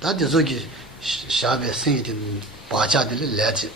다들 저기 샤베 생이든 바자들 레지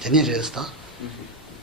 되니레스다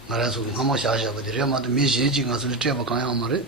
말아서 한번 샤샤버들 아마도 미지지 가서 제가 가야 말이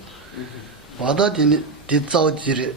바다 되니 뒤자오지리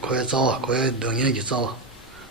거기 자와 거기 동행이 자와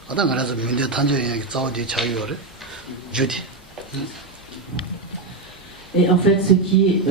아다 말아서 민대 탄저에 자오디 차이요를 주디. Et en fait, ce qui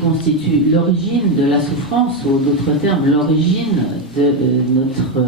constitue l'origine de la souffrance, ou d'autres termes, l'origine de notre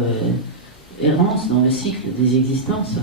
errance dans le cycle des existences,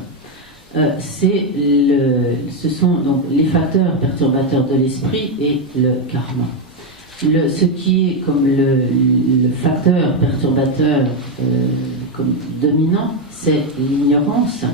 ce sont donc les facteurs perturbateurs de l'esprit et le karma. Ce qui est comme le facteur perturbateur comme dominant, c'est l'ignorance.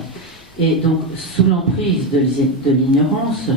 Et donc, sous l'emprise de l'ignorance,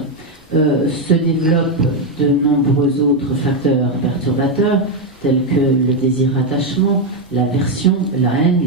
se développent de nombreux autres facteurs perturbateurs, tels que le désir-attachement, l'aversion, la haine,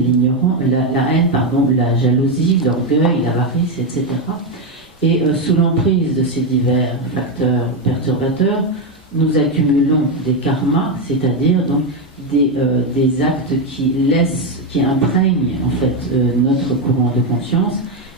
la jalousie, l'orgueil, l'avarice, etc. Et sous l'emprise de ces divers facteurs perturbateurs, nous accumulons des karmas, c'est-à-dire donc des actes qui imprègnent en fait notre courant de conscience,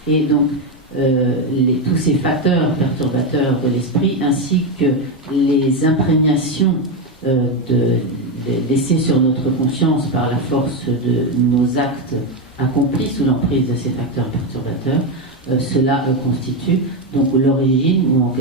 et donc tous ces facteurs perturbateurs de l'esprit, ainsi que les imprégnations laissées sur notre conscience par la force de nos actes accomplis sous l'emprise de ces facteurs perturbateurs, cela constitue donc l'origine, ou en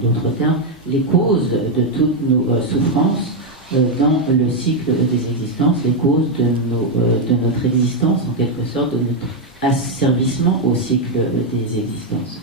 d'autres termes, les causes de toutes nos souffrances dans le cycle des existences, les causes de notre existence, en quelque sorte, de notre asservissement au cycle des existences.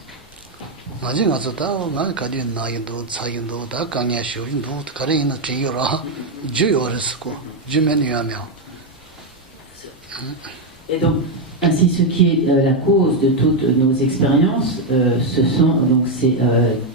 Et donc, ainsi, ce qui est la cause de toutes nos expériences, ce sont donc ces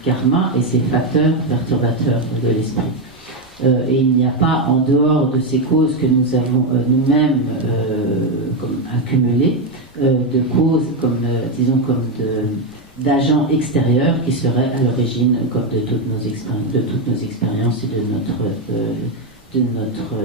karmas et ces facteurs perturbateurs de l'esprit. Et il n'y a pas, en dehors de ces causes que nous avons nous-mêmes accumulées, de causes d'agents extérieurs qui seraient à l'origine de toutes nos expériences et de notre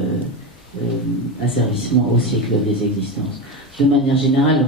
asservissement au cycle des existences. De manière générale,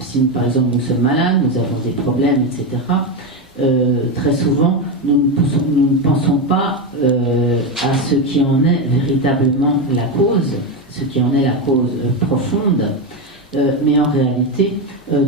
si par exemple nous sommes malades, nous avons des problèmes, etc., très souvent, nous ne pensons pas à ce qui en est véritablement la cause, ce qui en est la cause profonde, mais en réalité,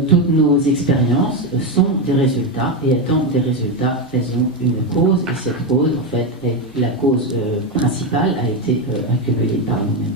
toutes nos expériences sont des résultats, et étant des résultats, elles ont une cause, et cette cause, en fait, la cause principale a été accumulée par nous-mêmes.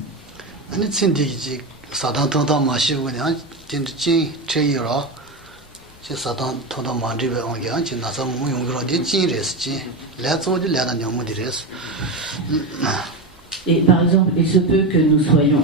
Et par exemple, il se peut que nous soyons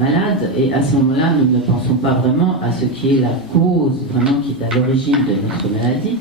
malades, et à ce moment-là, nous ne pensons pas vraiment à ce qui est la cause, vraiment qui est à l'origine de notre maladie.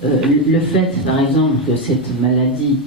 Le fait, par exemple, que cette maladie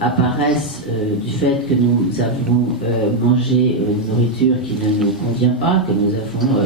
apparaisse du fait que nous avons mangé une nourriture qui ne nous convient pas, que nous avons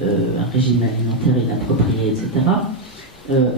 un régime alimentaire inapproprié, etc.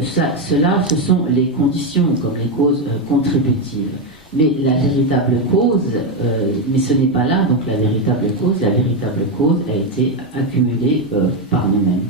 Ce sont les conditions comme les causes contributives. Mais la véritable cause, mais ce n'est pas là, donc la véritable cause a été accumulée par nous-mêmes.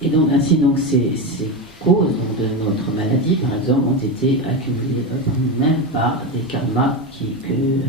Et donc ainsi ces causes de notre maladie, par exemple, ont été accumulées par nous-mêmes par des karmas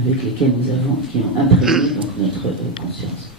avec lesquels qui ont imprégné donc notre conscience.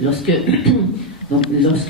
Lorsque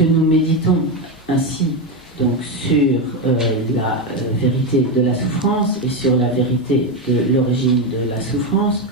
nous méditons ainsi donc sur la vérité de la souffrance et sur la vérité de l'origine de la souffrance,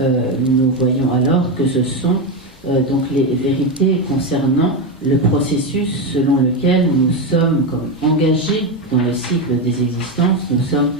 nous voyons alors que ce sont donc les vérités concernant le processus selon lequel nous sommes comme engagés dans le cycle des existences, nous sommes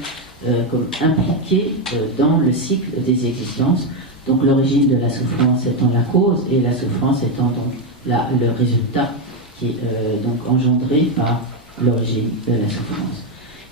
comme impliqués dans le cycle des existences, Donc l'origine de la souffrance étant la cause et la souffrance étant donc le résultat qui est donc engendré par l'origine de la souffrance.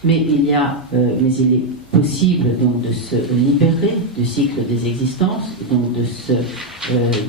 Mais il est possible donc de se libérer du cycle des existences, et donc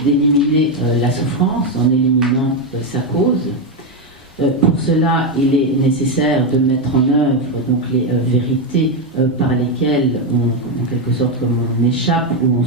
d'éliminer la souffrance en éliminant sa cause. Pour cela, il est nécessaire de mettre en œuvre donc les vérités par lesquelles en quelque sorte, comme on échappe ou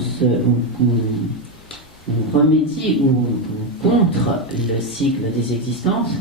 on remédie ou on contre le cycle des existences.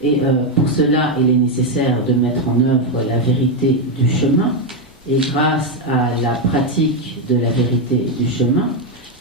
Et pour cela, il est nécessaire de mettre en œuvre la vérité du chemin. Et grâce à la pratique de la vérité du chemin,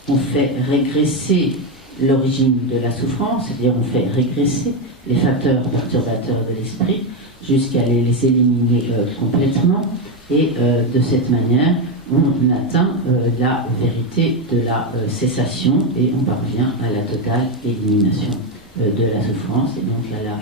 on fait régresser l'origine de la souffrance, c'est-à-dire on fait régresser les facteurs perturbateurs de l'esprit jusqu'à les éliminer complètement. Et de cette manière, on atteint la vérité de la cessation et on parvient à la totale élimination de la souffrance et donc à la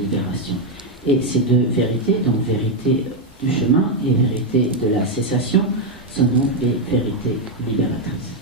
libération. Et ces deux vérités, donc vérité du chemin et vérité de la cessation, sont donc les vérités libératrices.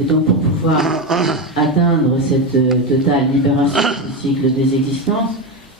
Et donc pour pouvoir atteindre cette totale libération du cycle des existences,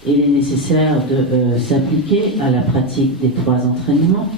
il est nécessaire de s'appliquer à la pratique des trois entraînements.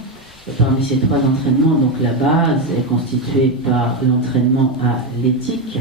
Parmi ces trois entraînements, donc la base est constituée par l'entraînement à l'éthique,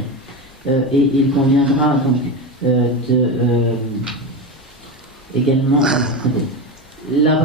et il conviendra donc également la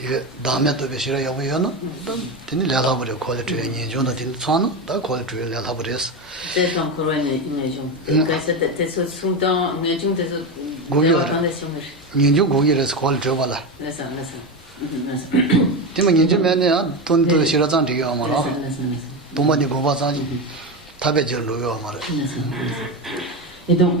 Et donc,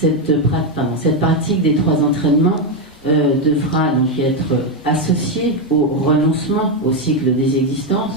cette pratique des trois entraînements devra donc être associée au renoncement au cycle des existences.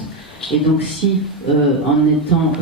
Et donc si, en étant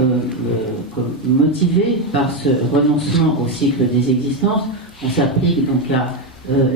motivé par ce renoncement au cycle des existences, on s'applique donc à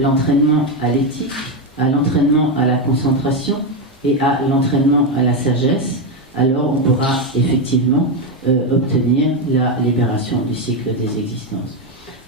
l'entraînement à l'éthique, à l'entraînement à la concentration et à l'entraînement à la sagesse, alors on pourra effectivement obtenir la libération du cycle des existences.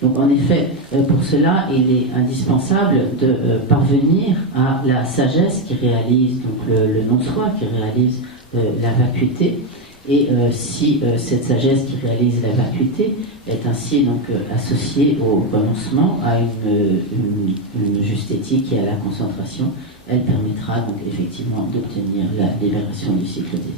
Donc en effet, pour cela, il est indispensable de parvenir à la sagesse qui réalise donc le non-soi, qui réalise la vacuité. Et si cette sagesse qui réalise la vacuité est ainsi donc associée au renoncement, à une juste éthique et à la concentration, elle permettra donc effectivement d'obtenir la libération du cycle des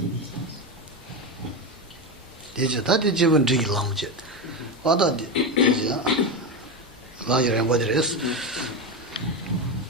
existences.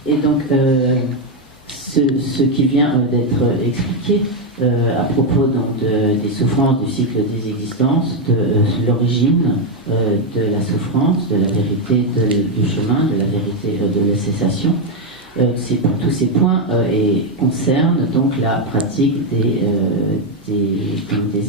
Et donc ce qui vient d'être expliqué à propos donc, des souffrances du cycle des existences, de l'origine de la souffrance, de la vérité du chemin, de la vérité de la cessation, c'est pour tous ces points et concerne donc la pratique des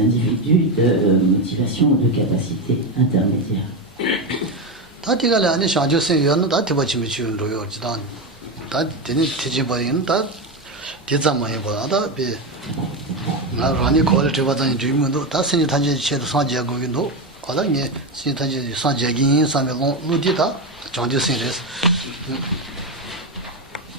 individus de motivation ou de capacité intermédiaire.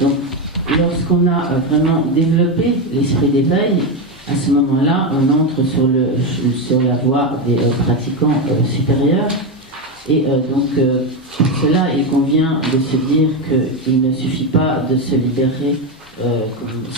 Donc, lorsqu'on a vraiment développé l'esprit d'éveil, à ce moment-là, on entre sur la voie des pratiquants supérieurs. Et donc, pour cela, il convient de se dire qu'il ne suffit pas de se libérer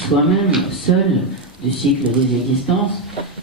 soi-même, seul, du cycle des existences,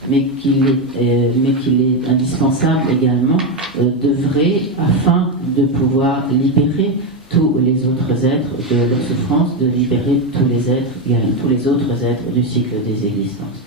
mais qu'il est indispensable également d'œuvrer afin de pouvoir libérer tous les autres êtres de leur souffrance, de libérer tous les autres êtres du cycle des existences.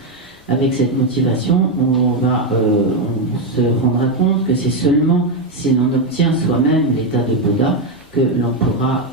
Avec cette motivation, on se rendra compte que c'est seulement si l'on obtient soi-même l'état de Bouddha que l'on pourra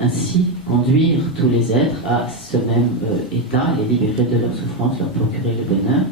ainsi conduire tous les êtres à ce même état, les libérer de leur souffrance, leur procurer le bonheur.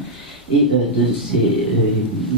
Et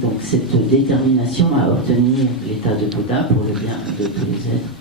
donc cette détermination à obtenir l'état de Bouddha pour le bien de tous les êtres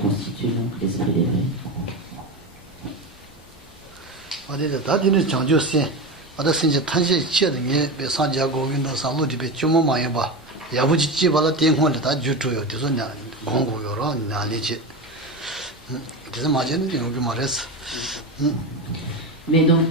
constitue donc l'esprit d'éveil. Mais donc,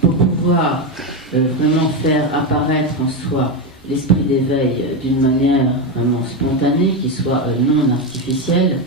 pour pouvoir vraiment faire apparaître en soi l'esprit d'éveil d'une manière vraiment spontanée, qui soit non artificielle,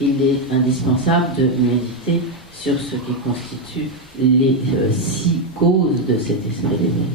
il est indispensable de méditer sur ce qui constitue les 6 causes de cet esprit d'éveil.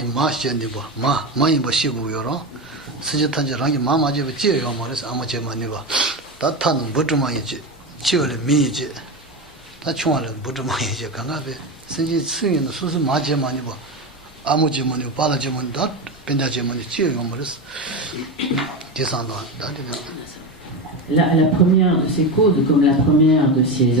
La première de ces causes, comme la première de ces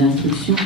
instructions,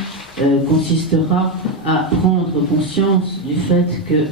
consistera à prendre conscience du fait que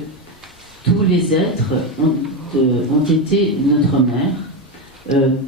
tous les êtres ont été notre mère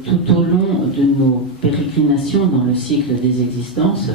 tout au long de nos pérégrinations dans le cycle des existences.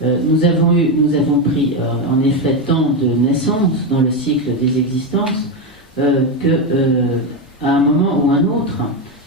Nous avons pris en effet tant de naissances dans le cycle des existences que à un moment ou un autre,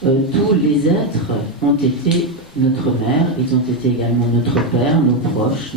tous les êtres ont été notre mère, ils ont été également notre père, nos proches,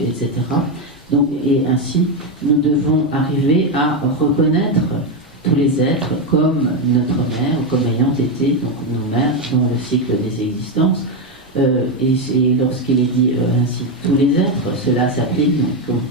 etc. Donc, et ainsi, nous devons arriver à reconnaître tous les êtres comme notre mère, ou comme ayant été donc, nos mères dans le cycle des existences. Et lorsqu'il est dit ainsi tous les êtres, cela s'applique donc comme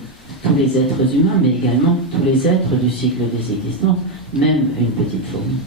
tous les êtres humains, mais également tous les êtres du cycle des existences, même une petite fourmi.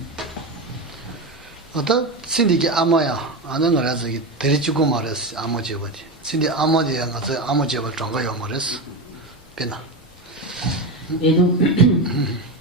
Et donc,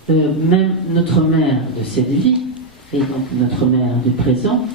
même notre mère de cette vie, et donc notre mère du présent,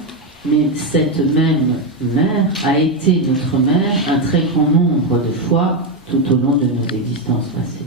mais cette même mère a été notre mère un très grand nombre de fois tout au long de nos existences passées.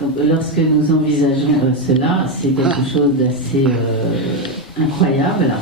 Donc, lorsque nous envisageons cela, c'est quelque chose d'assez incroyable.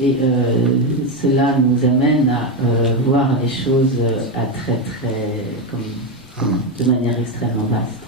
Et cela nous amène à voir les choses de manière extrêmement vaste.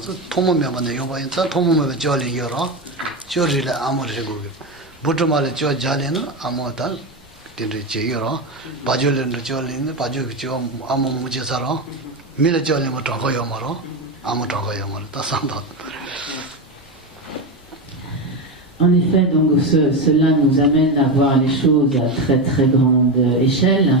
En effet, donc cela nous amène à voir les choses à très très grande échelle,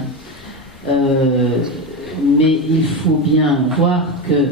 mais il faut bien voir que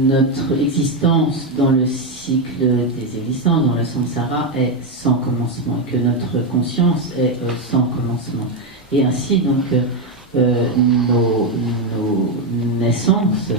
notre existence dans le cycle des existences, dans le samsara, est sans commencement, et que notre conscience est sans commencement. Et ainsi, donc, nos naissances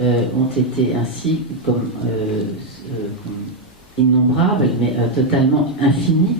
ont été ainsi comme innombrables, mais totalement infinies.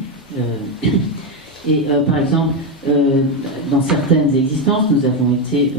Et par exemple, dans certaines existences, nous avons été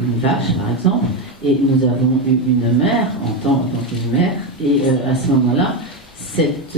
une vache, par exemple, et nous avons eu une mère en tant qu'une mère, et à ce moment-là, cet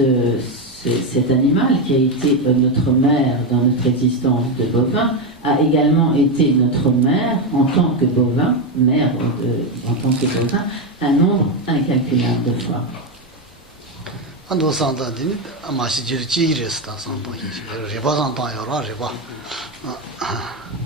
animal qui a été notre mère dans notre existence de bovin a également été notre mère en tant que bovin, en tant que bovin, un nombre incalculable de fois.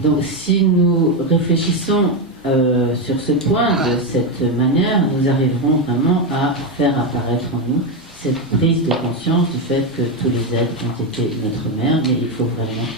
Donc si nous réfléchissons sur ce point de cette manière, nous arriverons vraiment à faire apparaître en nous cette prise de conscience du fait que tous les êtres ont été notre mère, mais il faut vraiment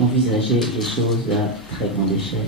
envisager les choses à très grande échelle.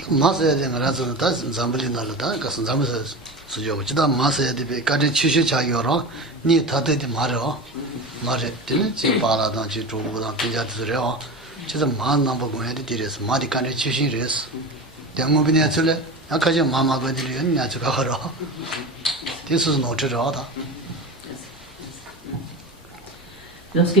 Lorsque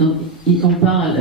donc, on parle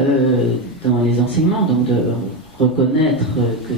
dans les enseignements donc de reconnaître que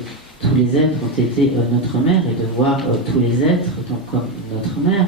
tous les êtres ont été notre mère et de voir tous les êtres donc, comme notre mère,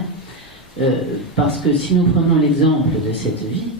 parce que si nous prenons l'exemple de cette vie,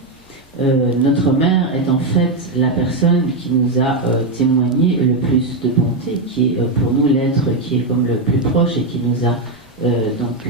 notre mère est en fait la personne qui nous a témoigné le plus de bonté, qui est pour nous l'être qui est comme le plus proche et qui nous a donc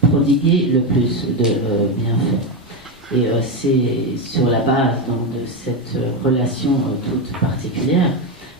prodigué le plus de bienfaits. Et c'est sur la base donc, de cette relation toute particulière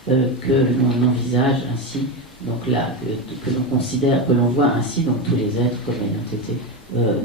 que l'on envisage ainsi, donc là, que l'on considère, que l'on voit ainsi donc tous les êtres comme ayant été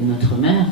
notre mère.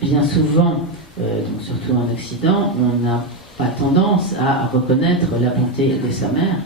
Bien souvent, donc surtout en Occident, on n'a pas tendance à reconnaître la bonté de sa mère,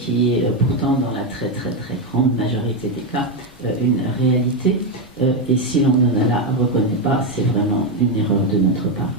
qui est pourtant dans la très très très grande majorité des cas une réalité, et si l'on ne la reconnaît pas, c'est vraiment une erreur de notre part.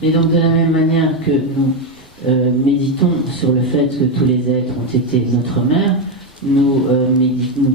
Et donc de la même manière que nous méditons sur le fait que tous les êtres ont été notre mère, nous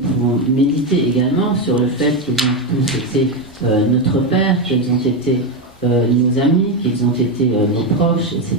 pouvons méditer également sur le fait qu'ils ont tous été notre père, qu'ils ont été nos amis, qu'ils ont été nos proches, etc.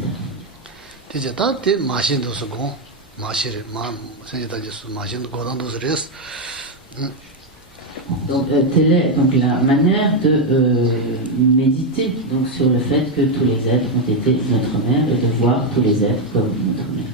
Donc, telle est donc la manière de méditer donc, sur le fait que tous les êtres ont été notre mère et de voir tous les êtres comme notre mère.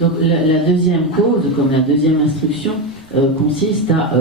Donc la deuxième cause, comme la deuxième instruction, consiste à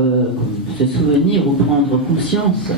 se souvenir ou prendre conscience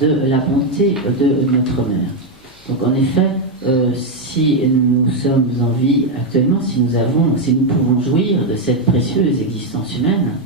de la bonté de notre mère. Donc en effet, si nous sommes en vie actuellement, si nous pouvons jouir de cette précieuse existence humaine,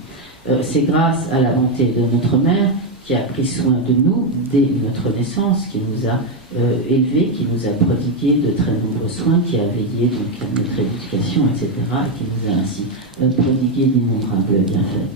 c'est grâce à la bonté de notre mère qui a pris soin de nous dès notre naissance, qui nous a élevés, qui nous a prodigué de très nombreux soins, qui a veillé donc à notre éducation, etc., et qui nous a ainsi prodigué d'innombrables bienfaits.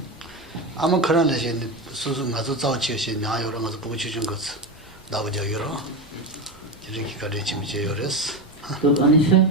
Donc en effet,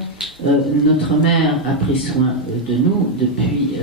notre mère a pris soin de nous depuis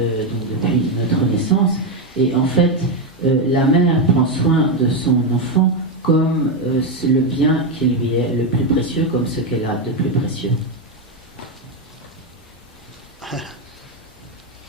notre naissance, et en fait, la mère prend soin de son enfant comme le bien qui lui est le plus précieux, comme ce qu'elle a de plus précieux.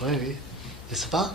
Oui, n'est-ce pas?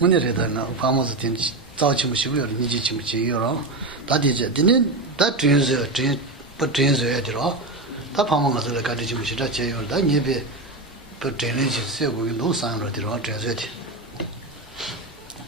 On est là, fameux tinci, tauchi mushibu yor, niji chimuchi yor, ta dije, dine, ta trinze, pas trinze yadiro, ta fameux ngazule kadi chimuchi ta che yor, ta nyebe, pas trinze, c'est où ils nous sont retirés, trinze.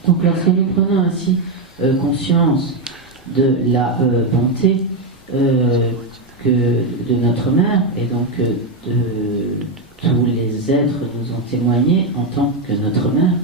Donc lorsque nous prenons ainsi conscience de la bonté que de notre mère, et donc de tous les êtres nous ont témoigné en tant que notre mère,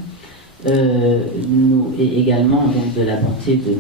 et également donc, de la bonté de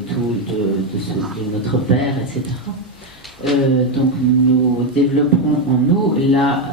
notre père, etc. Donc nous développerons en nous la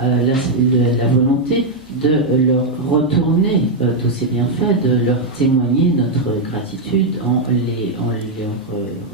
volonté de leur retourner tous ces bienfaits, de leur témoigner notre gratitude en leur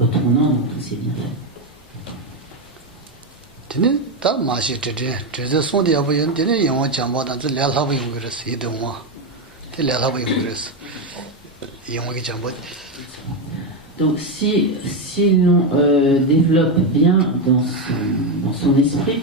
retournant dans tous ces bienfaits. Donc si l'on développe bien dans son esprit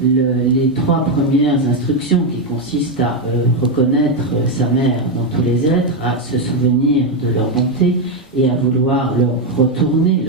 les trois premières instructions qui consistent à reconnaître sa mère dans tous les êtres, à se souvenir de leur bonté et à vouloir leur retourner,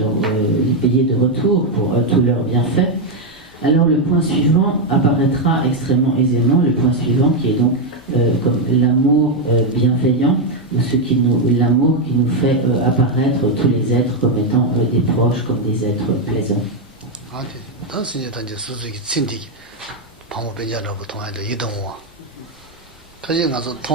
les payer de retour pour tous leurs bienfaits, alors le point suivant apparaîtra extrêmement aisément, le point suivant qui est donc comme l'amour bienveillant, ou l'amour qui nous fait apparaître tous les êtres comme étant des proches, comme des êtres plaisants.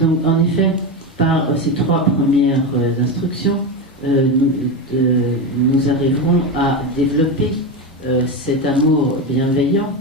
Donc en effet, par ces trois premières instructions, nous arriverons à développer cet amour bienveillant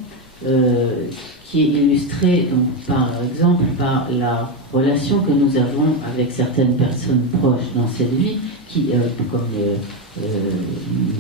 qui est illustré donc, par exemple par la relation que nous avons avec certaines personnes proches dans cette vie, qui, comme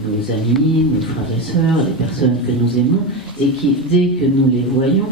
nos amis, nos frères et sœurs, les personnes que nous aimons, et qui, dès que nous les voyons,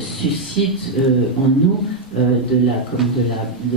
suscitent en nous de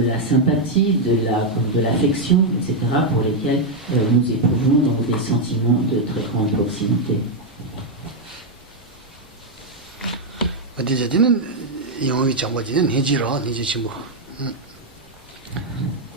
la sympathie, de l'affection, etc., pour lesquels nous éprouvons donc des sentiments de très grande proximité.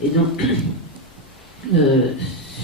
Et donc,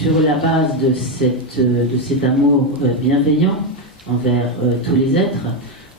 sur la base de cet amour bienveillant envers tous les êtres,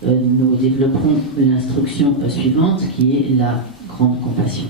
nous développerons l'instruction suivante qui est la grande compassion.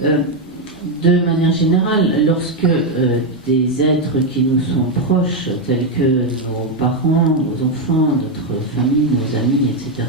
De manière générale, lorsque des êtres qui nous sont proches, tels que nos parents, nos enfants, notre famille, nos amis, etc.,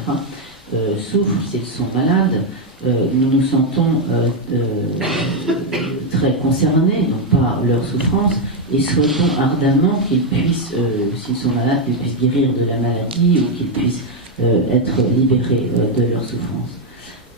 souffrent, s'ils sont malades, nous nous sentons très concernés donc, par leur souffrance et souhaitons ardemment qu'ils puissent, s'ils sont malades, qu'ils puissent guérir de la maladie ou qu'ils puissent être libérés de leur souffrance.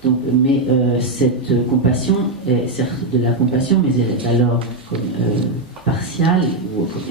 Donc, mais cette compassion est certes de la compassion, mais elle est alors comme partiale ou comme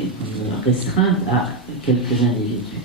restreinte à quelques individus.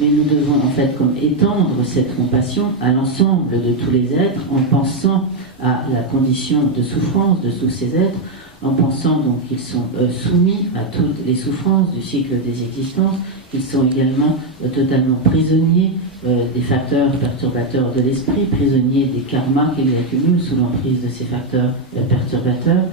Mais nous devons en fait comme étendre cette compassion à l'ensemble de tous les êtres en pensant à la condition de souffrance de tous ces êtres, en pensant donc qu'ils sont soumis à toutes les souffrances du cycle des existences, qu'ils sont également totalement prisonniers des facteurs perturbateurs de l'esprit, prisonniers des karmas qu'ils accumulent sous l'emprise de ces facteurs perturbateurs,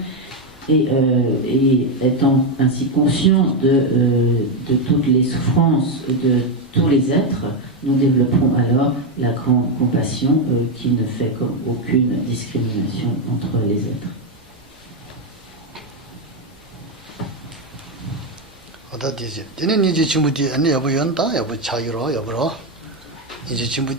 et étant ainsi conscients de toutes les souffrances de tous les êtres, nous développerons alors la grande compassion qui ne fait comme aucune discrimination entre les êtres.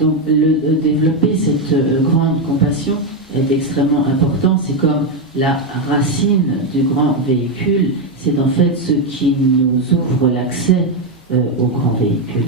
Donc développer cette grande compassion est extrêmement important. C'est comme la racine du grand véhicule. C'est en fait ce qui nous ouvre l'accès au grand véhicule.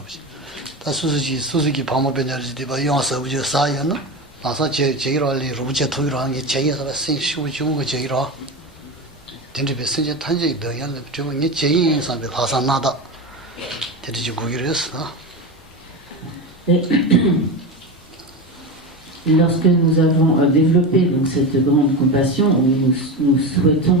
Et lorsque nous avons développé donc, cette grande compassion, où nous souhaitons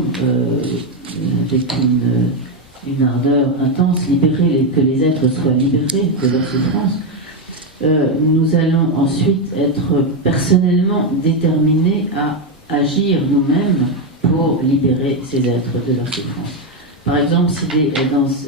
avec une ardeur intense que les êtres soient libérés de leur souffrance, nous allons ensuite être personnellement déterminés à agir nous-mêmes pour libérer ces êtres de leur souffrance. Par exemple,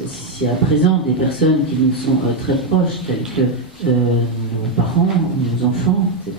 si à présent des personnes qui nous sont très proches, telles que nos parents, nos enfants, etc.,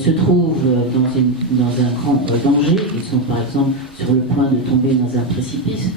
se trouvent dans un grand danger, ils sont par exemple sur le point de tomber dans un précipice,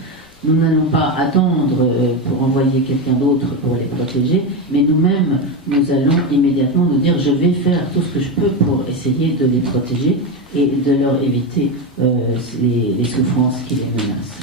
nous n'allons pas attendre pour envoyer quelqu'un d'autre pour les protéger, mais nous-mêmes, nous allons immédiatement nous dire je vais faire tout ce que je peux pour essayer de les protéger et de leur éviter les souffrances qui les menacent.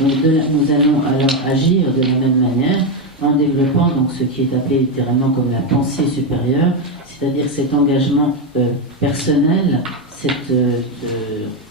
Donc nous allons alors agir de la même manière en développant donc ce qui est appelé littéralement comme la pensée supérieure, c'est-à-dire cet engagement personnel, cette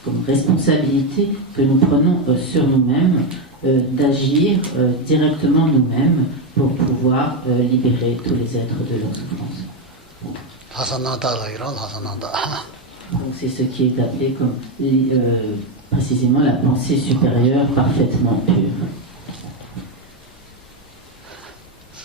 comme responsabilité que nous prenons sur nous-mêmes, d'agir directement nous-mêmes pour pouvoir libérer tous les êtres de leur souffrance. Donc c'est ce qui est appelé comme précisément la pensée supérieure parfaitement pure.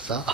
Ça.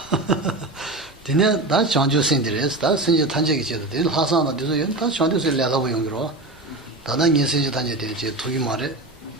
Dine da chanjo sindires da sinje tanje gi chedo de hasan da de yen da chanjo se la la bo yongro da na ngi sinje tanje de je tu yi mare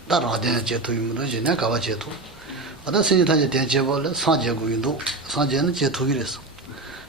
da ra de je tu yi mu de ne ka ba je tu da sinje tanje de je bo le sa je gu yin do sa je ne je tu gi res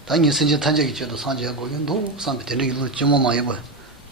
da ngi sinje tanje gi chedo sa je gu yin do sa me de ne gi lo je mo ma ye bo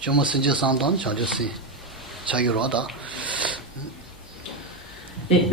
je mo sinje sang dan chanjo si cha gi ro da. Et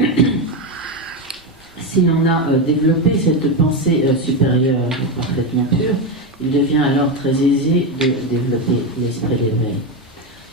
si l'on a développé cette pensée supérieure parfaitement pure, il devient alors très aisé de développer l'esprit d'éveil.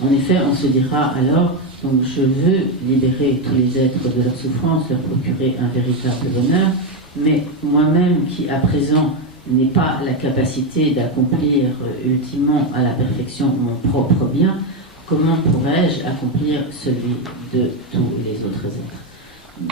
En effet, on se dira alors, donc je veux libérer tous les êtres de leur souffrance, leur procurer un véritable bonheur, mais moi-même qui à présent n'ai pas la capacité d'accomplir ultimement à la perfection mon propre bien, comment pourrais-je accomplir celui de tous les autres êtres?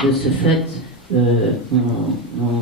De ce fait, on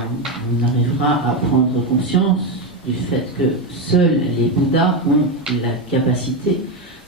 arrivera à prendre conscience du fait que seuls les Bouddhas ont la capacité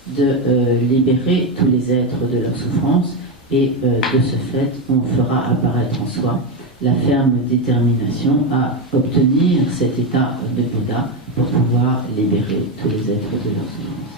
de libérer tous les êtres de leur souffrance et de ce fait, on fera apparaître en soi la ferme détermination à obtenir cet état de Bouddha pour pouvoir libérer tous les êtres de leur souffrance.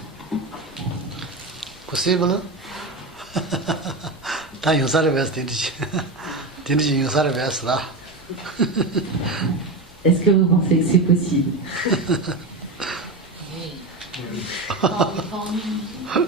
Possible? Est-ce que vous pensez que c'est possible?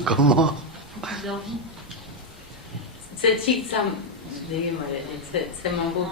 Comment? C'est ça. C'est mon beau.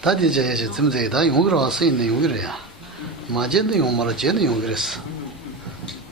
T'as dit que j'ai dit que tu as c'est une yoga. Ma j'ai dit on m'a dit yoga.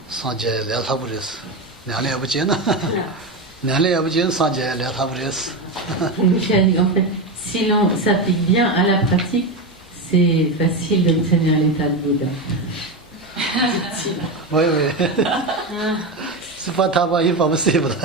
Sans j'ai la tabouris. N'allez pas dire na. N'allez pas dire sans j'ai la tabouris. Michel, en fait, si l'on s'applique bien à la pratique, c'est facile d'obtenir l'état de Bouddha. Oui, oui. C'est pas travailler pas possible.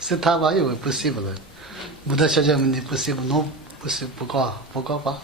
C'est travailler possible. Bouddha cherche me dit possible, non possible. Pourquoi pas?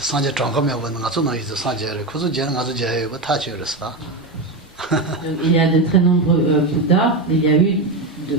Sans j'ai trop comme on a tout non, ils sans j'ai le cause j'ai on a j'ai pas touché le ça. Il y a de très nombreux Bouddhas, il y a eu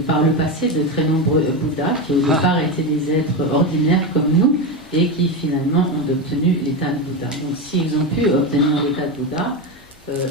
par le passé de très nombreux Bouddhas qui au départ étaient des êtres ordinaires comme nous et qui finalement ont obtenu l'état de Bouddha. Donc s'ils ont pu obtenir l'état de Bouddha,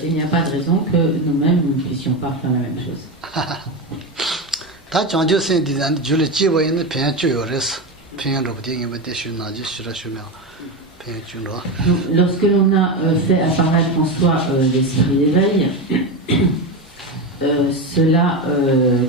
il n'y a pas de raison que nous-mêmes nous ne puissions pas faire la même chose. Lorsque l'on a fait apparaître en soi l'esprit d'éveil, cela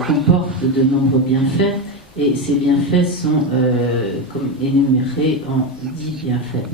comporte de nombreux bienfaits et ces bienfaits sont comme énumérés en 10 bienfaits.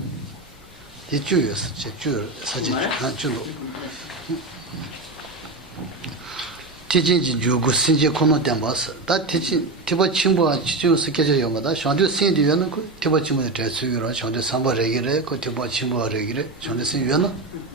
Teaching Jugu Sinja Kono Dambas, that teaching Tiba Chimbo, Chichu Sikaja Yomada, Shandu Sindi Yanako, Tiba Chimbo Tetsuira, Shandu Samba Regire, Tiba Chimbo Regire, Shandu Sinduyana,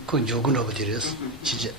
Konjogun of Tiris, Chija.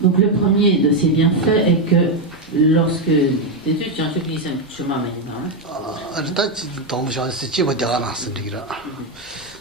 Donc le premier de ces bienfaits est que lorsque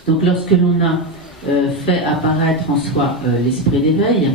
donc lorsque l'on a fait apparaître en soi l'esprit d'éveil,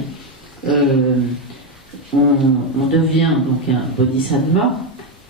on devient donc un bodhisattva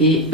et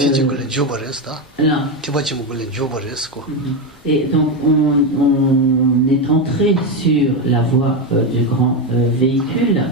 et donc on est entré sur la voie du grand véhicule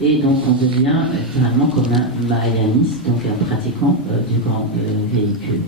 Et donc on devient littéralement comme un mahayaniste, donc un pratiquant du grand véhicule.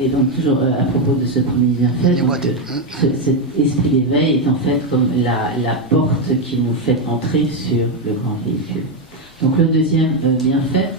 Et donc toujours à propos de ce premier bienfait, cet esprit d'éveil est en fait comme la porte qui nous fait entrer sur le grand véhicule. Donc le deuxième bienfait,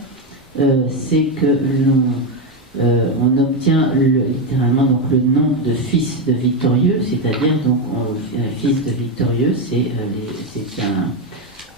c'est que on obtient littéralement donc le nom de fils de victorieux, c'est-à-dire donc fils de victorieux, c'est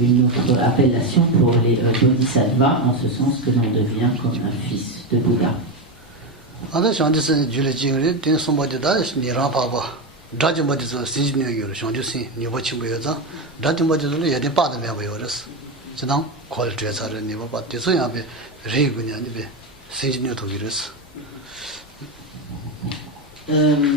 une autre appellation pour les bodhisattvas, en ce sens que l'on devient comme un fils de Bouddha.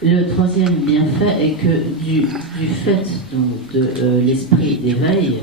Le troisième bienfait est que du fait donc, de l'esprit d'éveil,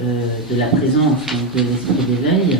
de la présence donc, de l'esprit d'éveil,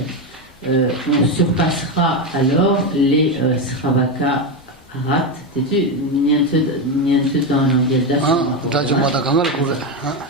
on surpassera alors les Sravaka Arat. Sais-tu,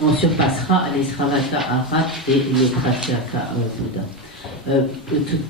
on surpassera les Sravaka Arat et les Pratyaka Bouddha.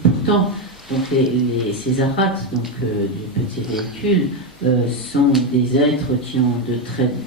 Pourtant, donc ces arats donc, du petit véhicule sont des êtres qui ont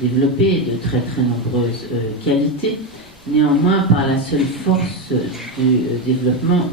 développé de très très nombreuses qualités. Néanmoins, par la seule force du développement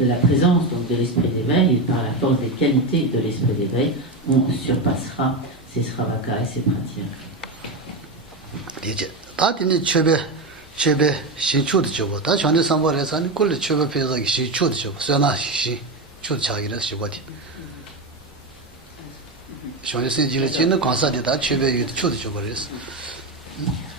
de la présence donc, de l'esprit d'éveil et par la force des qualités de l'esprit d'éveil, on surpassera ces Sravaka et ces Pratyaka.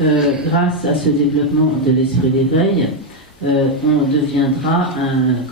Grâce à ce développement de l'esprit d'éveil, on deviendra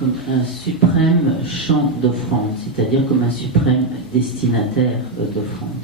comme un suprême champ d'offrande, c'est-à-dire comme un suprême destinataire d'offrande.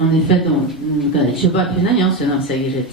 En effet, donc, Choba Pinayan, c'est un sagiré.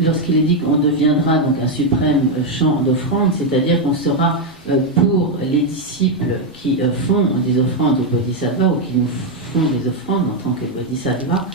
Lorsqu'il est dit qu'on deviendra donc un suprême champ d'offrande, c'est-à-dire qu'on sera pour les disciples qui font des offrandes aux bodhisattvas ou qui nous font des offrandes en tant que bodhisattvas,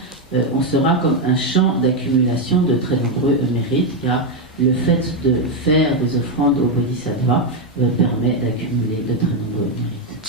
on sera comme un champ d'accumulation de très nombreux mérites, car le fait de faire des offrandes aux bodhisattvas permet d'accumuler de très nombreux mérites.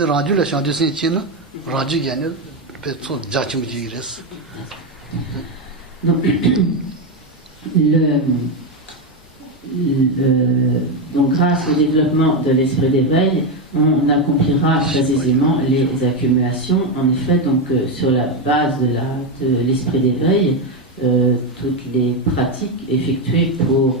Donc, grâce au développement de l'esprit d'éveil, on accomplira très aisément les accumulations. En effet, donc, sur la base de l'esprit d'éveil, toutes les pratiques effectuées pour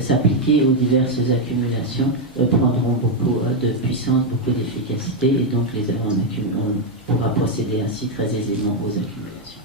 s'appliquer aux diverses accumulations prendront beaucoup de puissance, beaucoup d'efficacité, et donc on pourra procéder ainsi très aisément aux accumulations.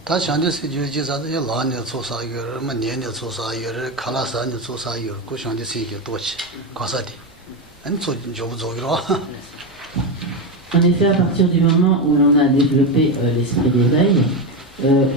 En effet, à partir du moment où l'on a développé l'esprit d'éveil,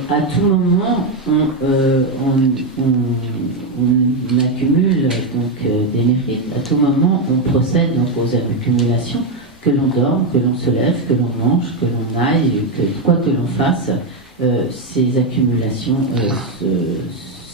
à tout moment, on accumule donc, des mérites. À tout moment, on procède donc, aux accumulations, que l'on dorme, que l'on se lève, que l'on mange, que l'on aille, quoi que l'on fasse, ces accumulations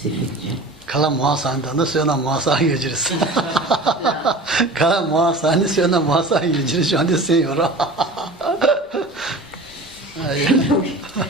s'effectuent. Kala Moasanda, no Sona Moasa Yujis. Kala Moasa, no Sona Moasa Yujis, on the Senora.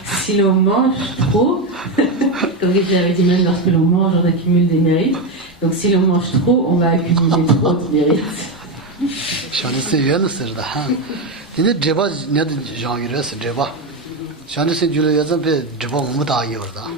Si l'on mange trop, comme j'avais dit même lorsque l'on mange, on accumule des mérites. Donc si l'on mange trop, on va accumuler trop de mérites. Je ne sais rien de ça. Il y a des gens qui restent des gens. Je ne sais pas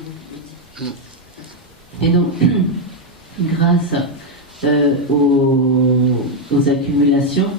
Et donc, grâce aux accumulations,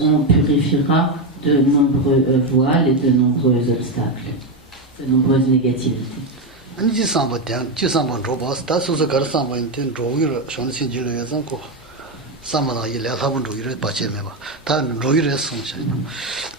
on purifiera de nombreux voiles et de nombreux obstacles, de nombreuses négativités.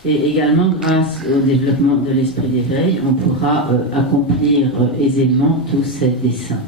Et également, grâce au développement de l'esprit d'éveil, on pourra accomplir aisément tous ces desseins.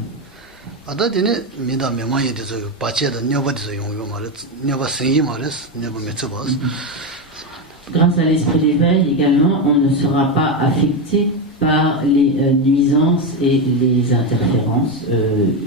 Grâce à l'esprit d'éveil également, on ne sera pas affecté par les nuisances et les interférences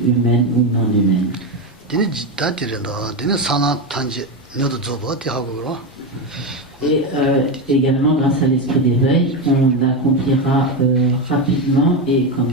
humaines ou non humaines. Et également, grâce à l'esprit d'éveil, on accomplira rapidement et comme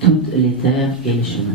toutes les terres et les chemins.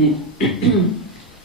Et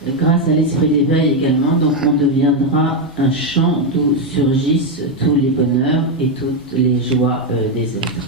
grâce à l'esprit d'éveil également, donc on deviendra un champ d'où surgissent tous les bonheurs et toutes les joies des êtres.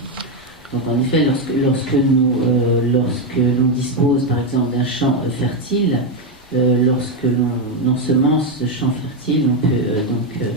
Donc en effet, lorsque l'on dispose par exemple d'un champ fertile, lorsque l'on ensemence ce champ fertile, on peut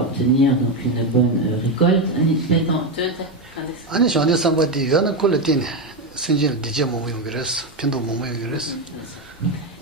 obtenir donc une bonne récolte.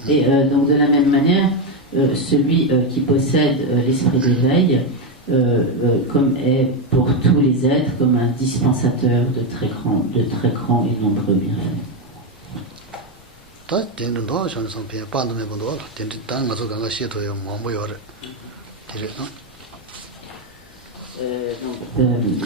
Et donc de la même manière, celui qui possède l'esprit d'éveil, comme est pour tous les êtres, comme un dispensateur de très grands et nombreux bienfaits.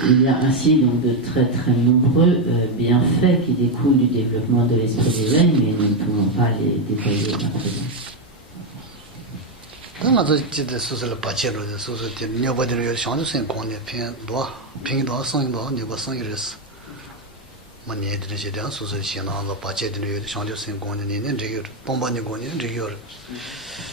Il y a ainsi donc de très très nombreux bienfaits qui découlent du développement de l'esprit d'éveil, mais nous ne pouvons pas les détailler à présent.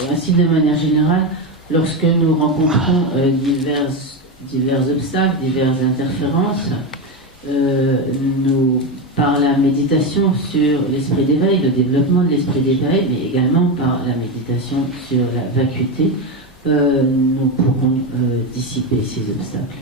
Et ainsi, de manière générale, lorsque nous rencontrons divers obstacles, diverses interférences, par la méditation sur l'esprit d'éveil, le développement de l'esprit d'éveil, mais également par la méditation sur la vacuité, nous pourrons dissiper ces obstacles.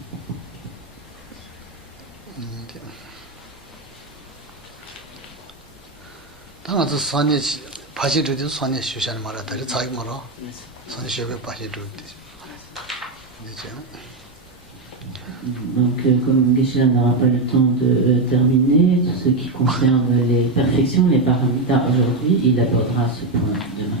Donc, comme Geshe-la n'aura pas le temps de terminer, tout ce qui concerne les perfections, les paramitas aujourd'hui, il abordera ce point demain.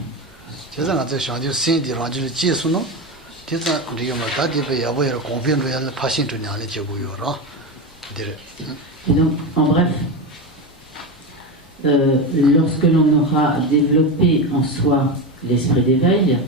Et donc, en bref, lorsque l'on aura développé en soi l'esprit d'éveil,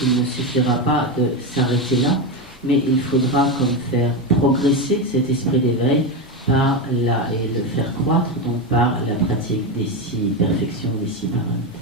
il ne suffira pas de s'arrêter là, mais il faudra comme faire progresser cet esprit d'éveil et le faire croître donc par la pratique des 6 perfections, des 6 paramitas.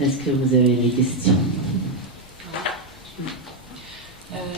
Est-ce que vous avez des questions?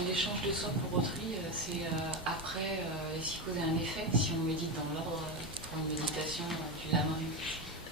L'échange de soi pour autrui, c'est après les 6 causes et un effet, si on médite dans l'ordre pour une méditation du lama.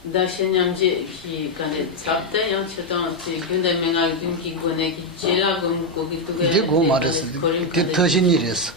Dashenyamji qui quand est sapte yam chetan ti gunda menga gun ki gone ki chela gum ko ki tu 이제 고 말했어. 터신이랬어.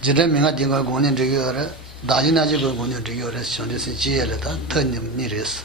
지레 명아 dinga 고는 저기어라. 다지나지 그 고는 저기어라. 전에서 지엘다 터님 니랬어.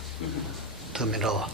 터미라와.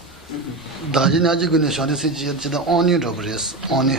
다지나지 그는 전에서 지엘다 언니로 그랬어. 언니.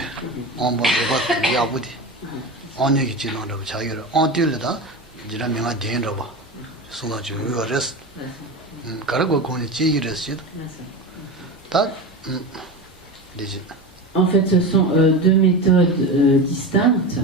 엄마가 야부디. 언니기 지나라고 자기를 언딜다. 지레 명아 된다 봐. 소나 저기어랬어. 가르고 고는 지이랬어. 다 되지. En fait, ce sont deux méthodes distinctes.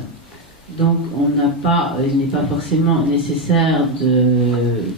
Donc, il n'est pas forcément nécessaire de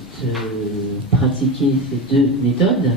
pratiquer ces deux méthodes.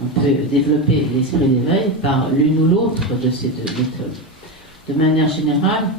On peut développer l'esprit d'éveil par l'une ou l'autre de ces deux méthodes. De manière générale,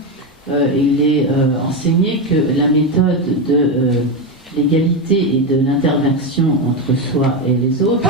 il est enseigné que la méthode de l'égalité et de l'interversion entre soi et les autres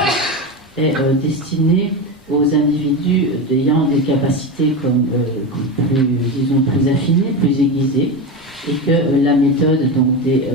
est destinée aux individus ayant des capacités plus affinées, plus aiguisées, et que la méthode donc, des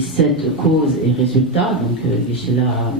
7 causes et résultats, donc Geshe-la a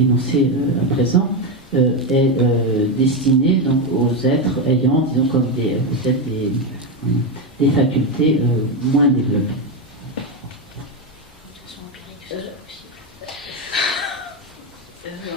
énoncé à présent, est destinée donc, aux êtres ayant, disons, comme peut-être des facultés moins développées.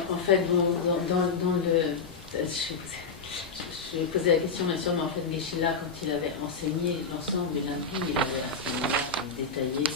En fait, dans le... Je vais poser la question, bien sûr, mais en fait, Geshe-la, quand il avait enseigné l'ensemble de l'impie, il avait à ce moment-là détaillé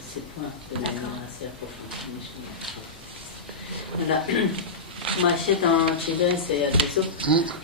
ces points de manière assez approfondie. Voilà. Maché dans Chiden, c'est à des autres.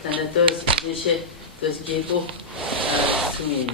Dans la dose, Geshe, dose Gebo, soumise.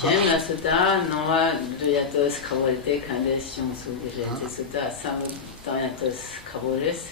J'aime la sutta, non, de la dose Kawolte, quand les gens sont déjà des sutta, ça dans la dose Kawoles.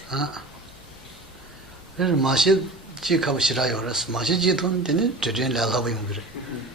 마시 지카고 싫어요라서 마시 지돈 되네 저전 라가고 용그래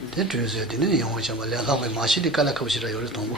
대 주서 되네 영어 좀 라가고 마시리 깔라고 싫어요라서 동부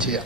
지야.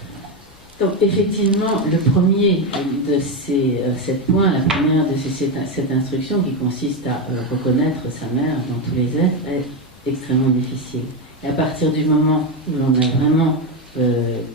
Donc effectivement, le premier de ces 7 points, la première de cette instruction qui consiste à reconnaître sa mère dans tous les êtres est extrêmement difficile. Et à partir du moment où l'on a vraiment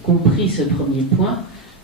compris ce premier point,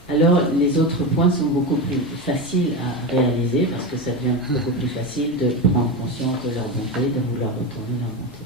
alors les autres points sont beaucoup plus faciles à réaliser parce que ça devient beaucoup plus facile de prendre conscience de leur bonté, de vouloir retourner leur bonté.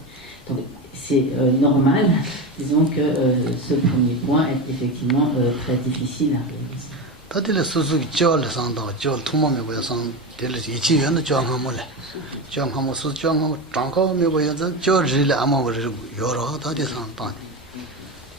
Donc c'est normal, disons que ce premier point est effectivement très difficile à réaliser. 다들 수수기 절 상도 절 투모메 보여서 될 이치연의 정함을 정함을 수 정함을 장고메 보여서 절을 아마 버리고 여러 다들 상도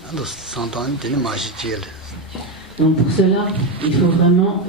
안도 상도는 되는 맛이 제일. Donc pour cela, il faut vraiment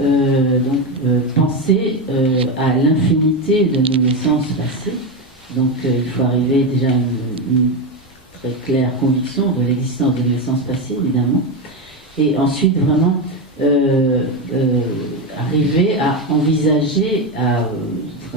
penser à l'infinité de nos naissances passées. Donc il faut arriver déjà à une très claire conviction de l'existence des naissances passées, évidemment. Et ensuite vraiment arriver à envisager, à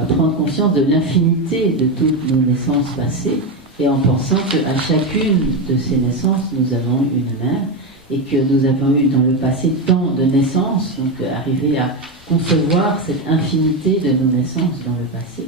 prendre conscience de l'infinité de toutes nos naissances passées, et en pensant qu'à chacune de ces naissances, nous avons une mère, et que nous avons eu dans le passé tant de naissances, donc arriver à concevoir cette infinité de nos naissances dans le passé,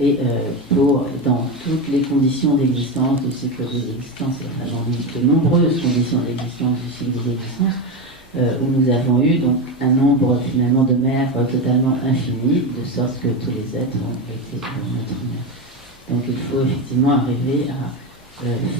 et dans toutes les conditions d'existence, du cycle de l'existence, enfin dans de nombreuses conditions d'existence du cycle de l'existence, où nous avons eu donc un nombre finalement de mères totalement infini, de sorte que tous les êtres ont été notre mère. Donc il faut effectivement arriver à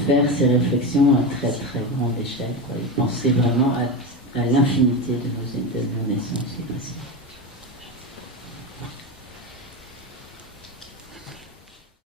faire ces réflexions à très très grande échelle, et penser vraiment à l'infinité de nos naissances.